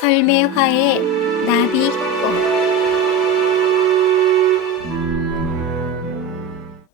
설매화의 나비꽃.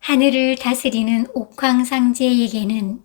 하늘을 다스리는 옥황상제에게는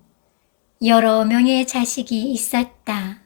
여러 명의 자식이 있었다.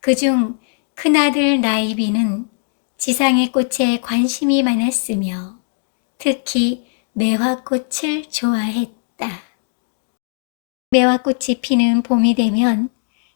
그중 큰아들 나이비는 지상의 꽃에 관심이 많았으며 특히 매화꽃을 좋아했다. 매화꽃이 피는 봄이 되면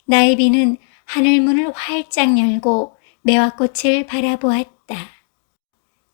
나이비는 하늘문을 활짝 열고 매화꽃을 바라보았다.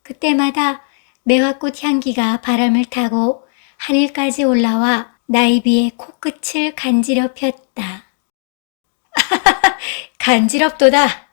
그때마다 매화꽃 향기가 바람을 타고 하늘까지 올라와 나이비의 코끝을 간지럽혔다. 간지럽도다.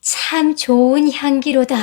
참 좋은 향기로다.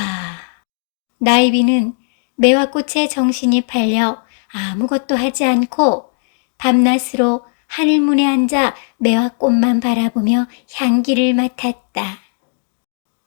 나이비는 매화꽃에 정신이 팔려 아무것도 하지 않고 밤낮으로 하늘문에 앉아 매화꽃만 바라보며 향기를 맡았다.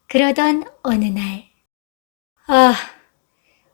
그러던 어느 날,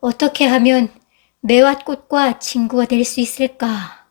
어떻게 하면 매화꽃과 친구가 될 수 있을까?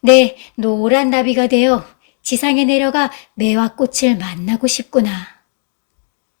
내 노란 나비가 되어 지상에 내려가 매화꽃을 만나고 싶구나.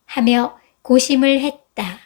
하며 고심을 했다.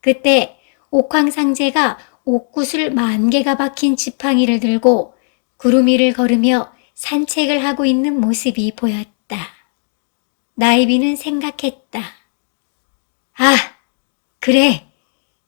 그때 옥황상제가 옥구슬 10,000개가 박힌 지팡이를 들고 구름 위를 걸으며 산책을 하고 있는 모습이 보였다. 나이비는 생각했다. 그래.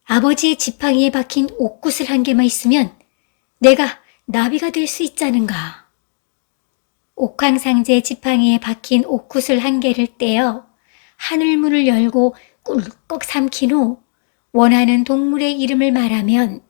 아버지의 지팡이에 박힌 옥구슬 1개만 있으면 내가 나비가 될 수 있자는가. 옥황상제 지팡이에 박힌 옥구슬 1개를 떼어 하늘문을 열고 꿀꺽 삼킨 후 원하는 동물의 이름을 말하면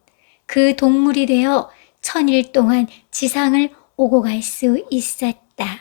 그 동물이 되어 1000일 동안 지상을 오고 갈 수 있었다.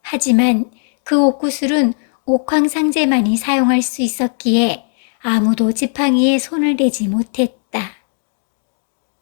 하지만 그 옥구슬은 옥황상제만이 사용할 수 있었기에 아무도 지팡이에 손을 대지 못했다.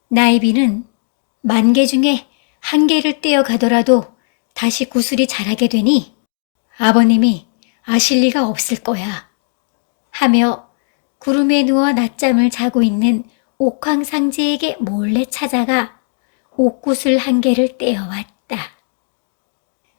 나이비는 10,000개 중에 1개를 떼어 가더라도 다시 구슬이 자라게 되니 아버님이 아실 리가 없을 거야. 하며 구름에 누워 낮잠을 자고 있는 옥황상제에게 몰래 찾아가 옥구슬 1개를 떼어왔다.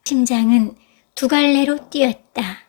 심장은 2갈래로 뛰었다.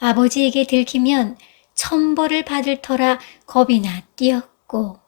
아버지에게 들키면 천벌을 받을 터라 겁이 나 뛰었고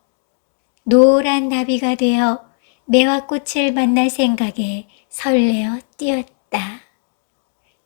노란 나비가 되어 매화꽃을 만날 생각에 설레어 뛰었다.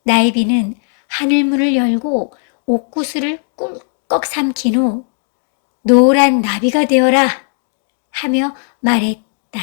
나이비는 하늘문을 열고 옥구슬을 꿀꺽 삼킨 후 노란 나비가 되어라 하며 말했다.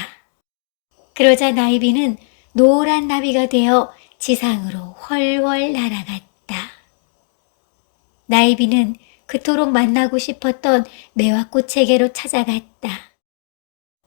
그러자 나이비는 노란 나비가 되어 지상으로 훨훨 날아갔다. 나이비는 그토록 만나고 싶었던 매화꽃에게로 찾아갔다.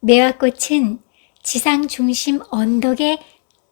매화꽃은 지상 중심 언덕에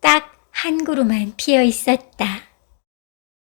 딱 한 그루만 피어 있었다.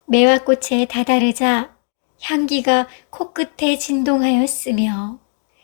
매화꽃에 다다르자 향기가 코끝에 진동하였으며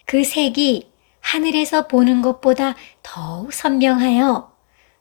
그 색이 하늘에서 보는 것보다 더욱 선명하여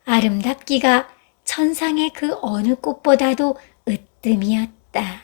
아름답기가 천상의 그 어느 꽃보다도 으뜸이었다.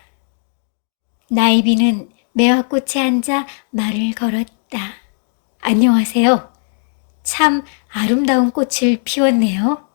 나이비는 매화꽃에 앉아 말을 걸었다. 안녕하세요. 참 아름다운 꽃을 피웠네요.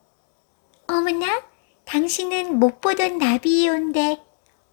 어머나, 당신은 못 보던 나비이온데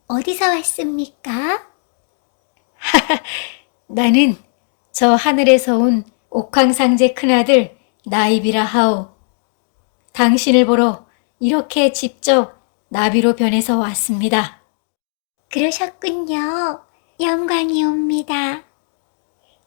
어디서 왔습니까? 나는 저 하늘에서 온 옥황상제 큰아들 나이비라 하오. 당신을 보러 이렇게 직접 나비로 변해서 왔습니다. 그러셨군요. 영광이옵니다.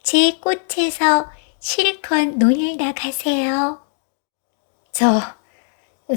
제 꽃에서 실컷 놀다 가세요.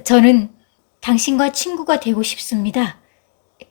저는 당신과 친구가 되고 싶습니다.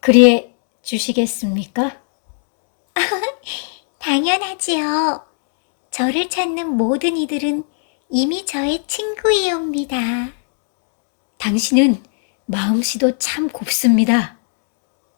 그리해 주시겠습니까? 당연하지요. 저를 찾는 모든 이들은 이미 저의 친구이옵니다. 당신은 마음씨도 참 곱습니다.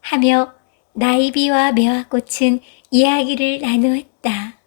하며 나이비와 매화꽃은 이야기를 나누었다.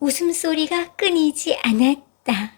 웃음소리가 끊이지 않았다.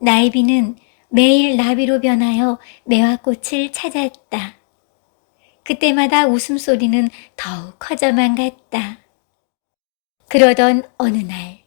나이비는 매일 나비로 변하여 매화꽃을 찾았다. 그때마다 웃음소리는 더욱 커져만 갔다. 그러던 어느 날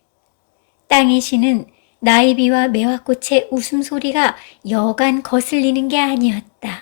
땅의 신은 나이비와 매화꽃의 웃음소리가 여간 거슬리는 게 아니었다.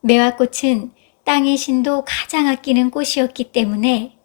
매화꽃은 땅의 신도 가장 아끼는 꽃이었기 때문에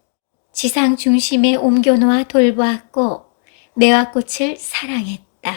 지상 중심에 옮겨놓아 돌보았고 매화꽃을 사랑했다.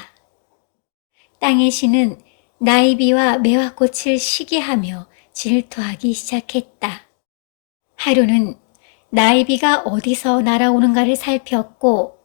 땅의 신은 나이비와 매화꽃을 시기하며 질투하기 시작했다. 하루는 나이비가 어디서 날아오는가를 살폈고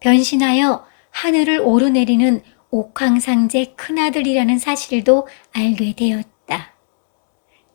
변신하여 하늘을 오르내리는 옥황상제 큰아들이라는 사실도 알게 되었다.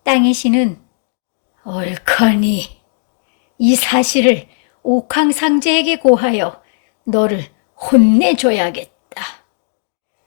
땅의 신은 옳거니 이 사실을 옥황상제에게 고하여 너를 혼내줘야겠다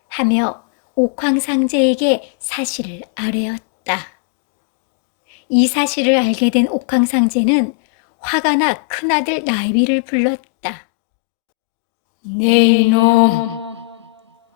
하며 옥황상제에게 사실을 아뢰었다. 이 사실을 알게 된 옥황상제는 화가 나 큰아들 나이비를 불렀다. 네 이놈,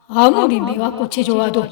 아무리 매화꽃이 좋아도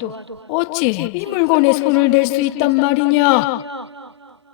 어찌 이 물건에 손을 댈 수 있단 말이냐?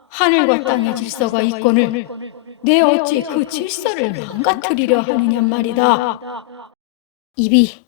하늘과 땅의 질서가 있거늘 내 어찌 그 질서를 망가뜨리려 하느냐 말이다. 입이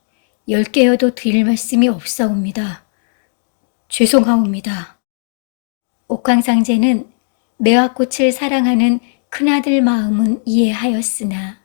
10개여도 드릴 말씀이 없사옵니다. 죄송하옵니다. 옥황상제는 매화꽃을 사랑하는 큰아들 마음은 이해하였으나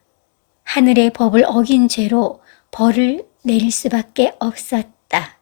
하늘의 법을 어긴 죄로 벌을 내릴 수밖에 없었다.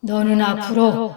너는 앞으로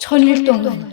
1000일 동안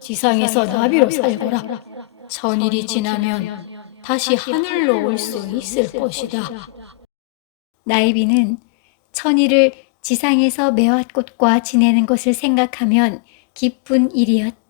지상에서 나비로 살거라. 1000일이 지나면 다시 하늘로 올 수 있을 것이다. 나이비는 1000일을 지상에서 매화꽃과 지내는 것을 생각하면 기쁜 일이었다.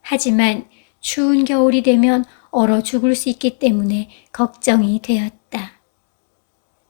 하지만 추운 겨울이 되면 얼어 죽을 수 있기 때문에 걱정이 되었다.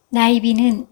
나이비는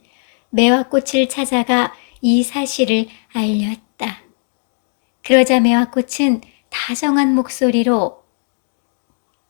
매화꽃을 찾아가 이 사실을 알렸다. 그러자 매화꽃은 다정한 목소리로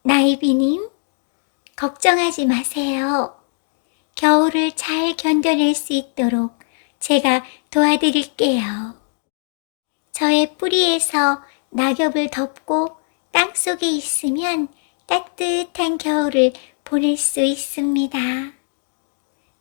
나이비님, 걱정하지 마세요. 겨울을 잘 견뎌낼 수 있도록 제가 도와드릴게요. 저의 뿌리에서 낙엽을 덮고 땅속에 있으면 따뜻한 겨울을 보낼 수 있습니다.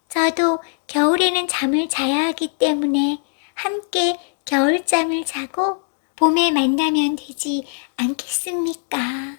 저도 겨울에는 잠을 자야 하기 때문에 함께 겨울잠을 자고 봄에 만나면 되지 않겠습니까?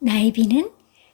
나이비는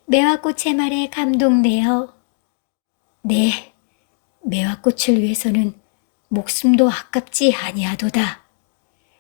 매화꽃의 말에 감동되어 네, 매화꽃을 위해서는 목숨도 아깝지 아니하도다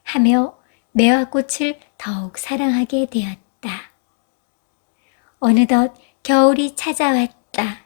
하며 매화꽃을 더욱 사랑하게 되었다. 어느덧 겨울이 찾아왔다.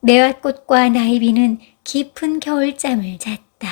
매화꽃과 나이비는 깊은 겨울잠을 잤다.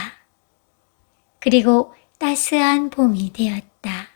그리고 따스한 봄이 되었다.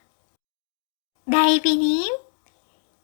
나이비님,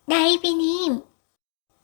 나이비님,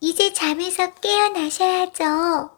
이제 잠에서 깨어나셔야죠.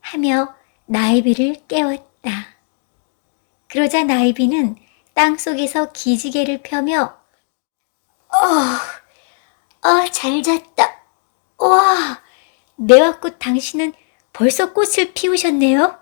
하며 나이비를 깨웠다. 그러자 나이비는 땅속에서 기지개를 펴며 잘 잤다. 와, 매화꽃 당신은 벌써 꽃을 피우셨네요.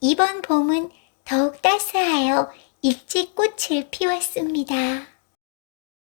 이번 봄은 더욱 따스하여 일찍 꽃을 피웠습니다.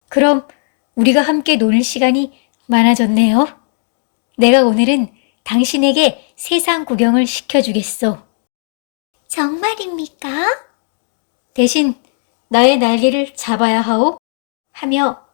그럼 우리가 함께 노는 시간이 많아졌네요. 내가 오늘은 당신에게 세상 구경을 시켜주겠소. 정말입니까? 대신 나의 날개를 잡아야 하오. 하며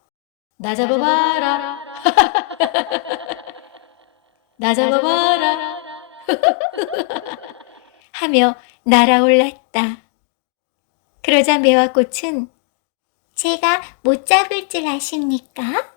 나 잡아봐라. 나 잡아봐라. 하며 날아올랐다. 그러자 매화꽃은 제가 못 잡을 줄 아십니까?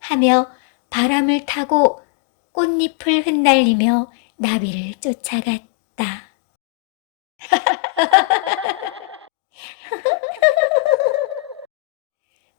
하며 바람을 타고 꽃잎을 흩날리며 나비를 쫓아갔다.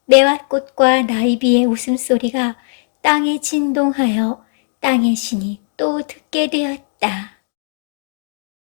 매화꽃과 나이비의 웃음소리가 땅에 진동하여 땅의 신이 또 듣게 되었다.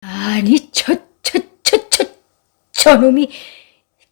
아니 저놈이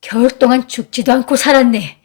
겨울 동안 죽지도 않고 살았네.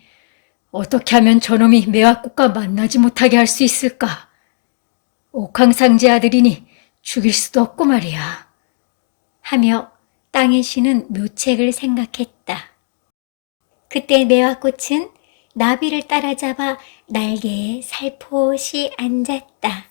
어떻게 하면 저놈이 매화꽃과 만나지 못하게 할 수 있을까? 옥황상제 아들이니 죽일 수도 없고 말이야. 하며 땅의 신은 묘책을 생각했다. 그때 매화꽃은 나비를 따라잡아 날개에 살포시 앉았다.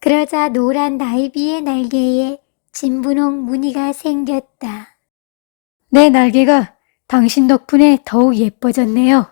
그러자 노란 나비의 날개에 진분홍 무늬가 생겼다. 내 날개가 당신 덕분에 더욱 예뻐졌네요.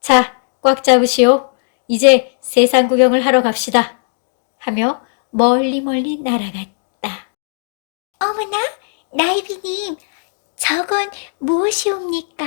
자, 꽉 잡으시오. 이제 세상 구경을 하러 갑시다. 하며 멀리 멀리 날아갔다. 어머나, 나이비님, 저건 무엇이옵니까?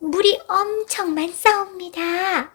물이 엄청 많사옵니다.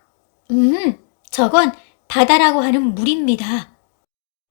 저건 바다라고 하는 물입니다.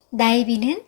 나이비는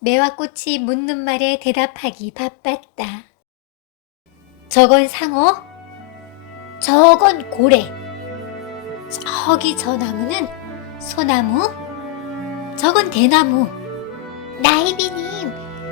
매화꽃이 묻는 말에 대답하기 바빴다. 저건 상어, 저건 고래, 저기 저 나무는 소나무, 저건 대나무. 나이비님,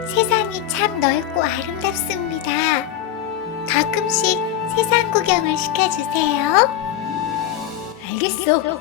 세상이 참 넓고 아름답습니다. 가끔씩 세상 구경을 시켜주세요. 알겠어.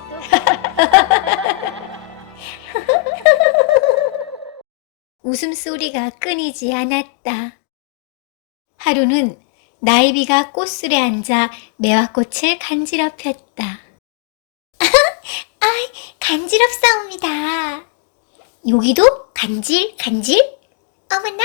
웃음소리가 끊이지 않았다. 하루는 나이비가 꽃술에 앉아 매화꽃을 간지럽혔다. 아이, 간지럽사옵니다. 여기도 간질, 간질? 어머나,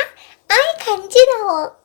아이, 간지러워.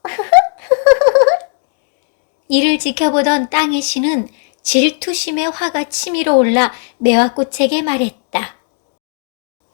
이를 지켜보던 땅의 신은 질투심의 화가 치밀어 올라 매화꽃에게 말했다.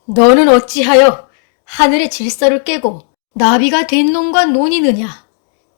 너는 어찌하여 하늘의 질서를 깨고 나비가 된 놈과 논이느냐?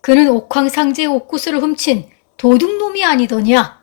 그는 옥황상제의 옥구슬을 훔친 도둑놈이 아니더냐?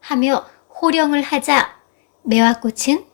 하며 호령을 하자 매화꽃은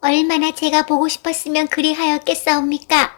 얼마나 제가 보고 싶었으면 그리하였겠사옵니까?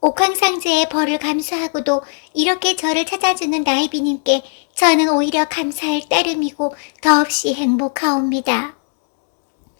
옥황상제의 벌을 감수하고도 이렇게 저를 찾아주는 나이비님께 저는 오히려 감사할 따름이고 더없이 행복하옵니다.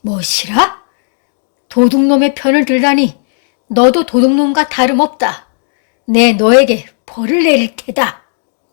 뭐시라? 도둑놈의 편을 들다니 너도 도둑놈과 다름없다. 내 너에게 벌을 내릴 테다.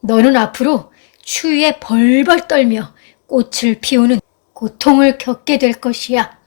너는 앞으로 추위에 벌벌 떨며 꽃을 피우는 고통을 겪게 될 것이야.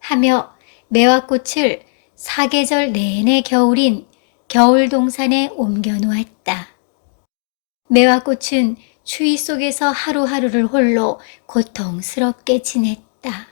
하며 매화꽃을 사계절 내내 겨울인 겨울동산에 옮겨 놓았다. 매화꽃은 추위 속에서 하루하루를 홀로 고통스럽게 지냈다.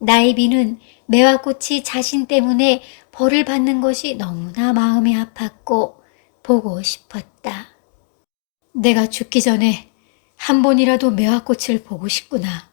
나이비는 매화꽃이 자신 때문에 벌을 받는 것이 너무나 마음이 아팠고 보고 싶었다. 내가 죽기 전에 한 번이라도 매화꽃을 보고 싶구나.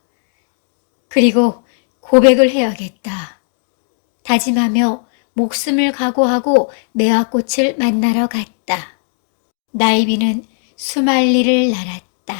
그리고 고백을 해야겠다. 다짐하며 목숨을 각오하고 매화꽃을 만나러 갔다. 나이비는 수만리를 날았다.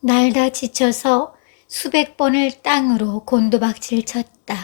날다 지쳐서 수백 번을 땅으로 곤두박질 쳤다.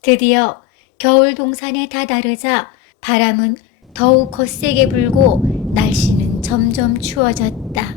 드디어 겨울 동산에 다다르자 바람은 더욱 거세게 불고 날씨는 점점 추워졌다.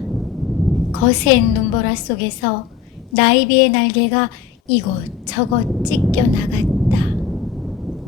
거센 눈보라 속에서 나이비의 날개가 이곳저곳 찢겨 나갔다.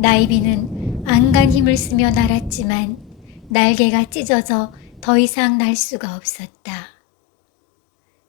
나이비는 안간 힘을 쓰며 날았지만 날개가 찢어져 더 이상 날 수가 없었다.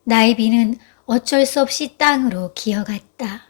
나이비는 어쩔 수 없이 땅으로 기어갔다.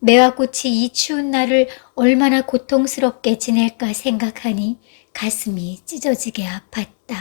매화꽃이 이 추운 날을 얼마나 고통스럽게 지낼까 생각하니 가슴이 찢어지게 아팠다.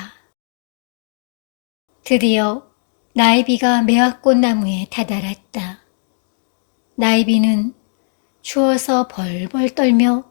드디어 나이비가 매화꽃 나무에 다다랐다. 나이비는 추워서 벌벌 떨며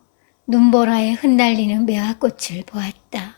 눈보라에 흩날리는 매화꽃을 보았다.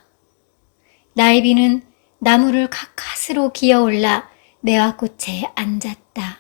나이비는 나무를 가까스로 기어올라 매화꽃에 앉았다.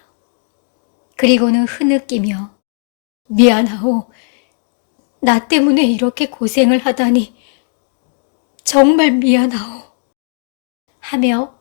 그리고는 흐느끼며 미안하오. 나 때문에 이렇게 고생을 하다니 정말 미안하오. 하며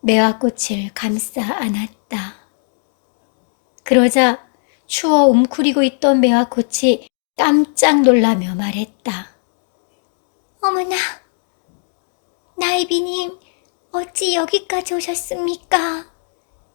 매화꽃을 감싸 안았다. 그러자 추워 웅크리고 있던 매화꽃이 깜짝 놀라며 말했다. 어머나, 나이비님, 어찌 여기까지 오셨습니까?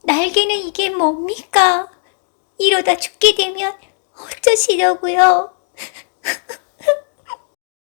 날개는 이게 뭡니까? 이러다 죽게 되면 어쩌시려고요?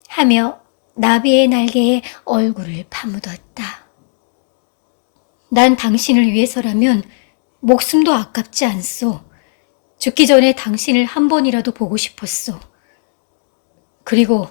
하며 나비의 날개에 얼굴을 파묻었다. 난 당신을 위해서라면 목숨도 아깝지 않소. 죽기 전에 당신을 한 번이라도 보고 싶었소. 그리고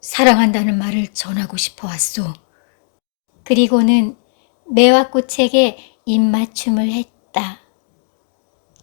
사랑한다는 말을 전하고 싶어 왔소. 그리고는 매화꽃에게 입맞춤을 했다.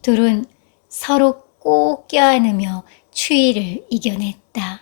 둘은 서로 꼭 껴안으며 추위를 이겨냈다.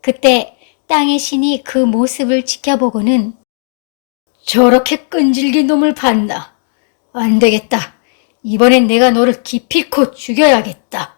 그때 땅의 신이 그 모습을 지켜보고는 저렇게 끈질긴 놈을 봤나? 안 되겠다. 이번엔 내가 너를 기필코 죽여야겠다.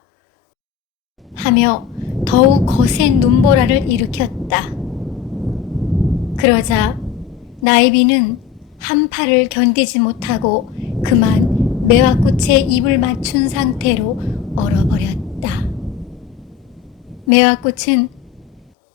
하며 더욱 거센 눈보라를 일으켰다. 그러자 나이비는 한파를 견디지 못하고 그만 매화꽃에 입을 맞춘 상태로 얼어버렸다. 매화꽃은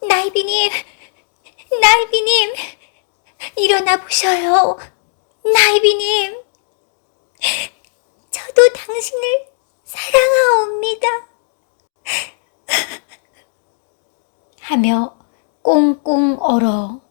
나이비님, 나이비님, 일어나 보셔요. 나이비님, 저도 당신을 사랑하옵니다. 하며 꽁꽁 얼어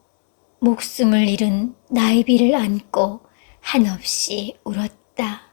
목숨을 잃은 나이비를 안고 한없이 울었다.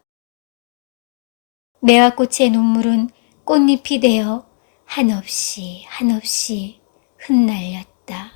매화꽃의 눈물은 꽃잎이 되어 한없이 흩날렸다.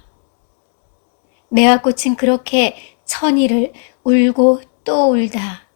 매화꽃은 그렇게 천일을 울고 또 울다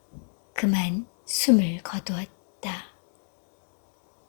그만 숨을 거두었다.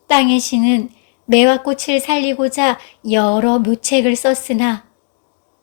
땅의 신은 매화꽃을 살리고자 여러 묘책을 썼으나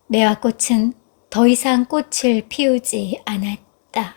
매화꽃은 더 이상 꽃을 피우지 않았다.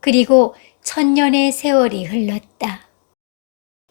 그리고 1000년의 세월이 흘렀다.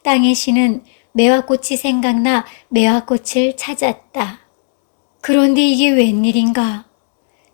땅의 신은 매화꽃이 생각나 매화꽃을 찾았다. 그런데 이게 웬일인가?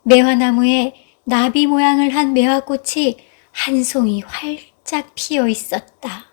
매화나무에 나비 모양을 한 매화꽃이 한 송이 활짝 피어 있었다.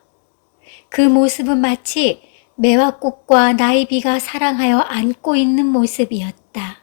그 모습은 마치 매화꽃과 나이비가 사랑하여 안고 있는 모습이었다.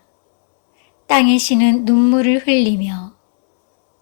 땅의 신은 눈물을 흘리며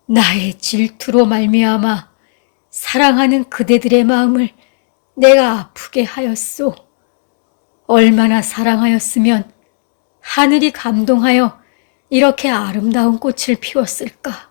나의 질투로 말미암아 사랑하는 그대들의 마음을 내가 아프게 하였소. 얼마나 사랑하였으면 하늘이 감동하여 이렇게 아름다운 꽃을 피웠을까.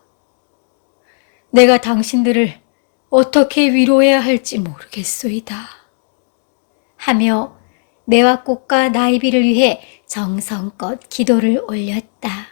내가 당신들을 어떻게 위로해야 할지 모르겠소이다. 하며 매화꽃과 나이비를 위해 정성껏 기도를 올렸다.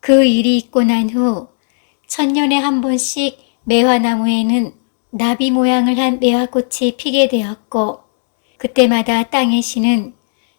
그 일이 있고 난 후 1000년에 한 번씩 매화나무에는 나비 모양을 한 매화꽃이 피게 되었고 그때마다 땅의 신은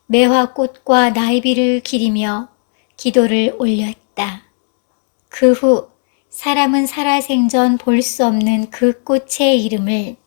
매화꽃과 나이비를 기리며 기도를 올렸다. 그 후 사람은 살아생전 볼 수 없는 그 꽃의 이름을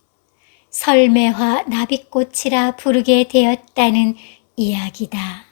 설매화 나비꽃이라 부르게 되었다는 이야기다.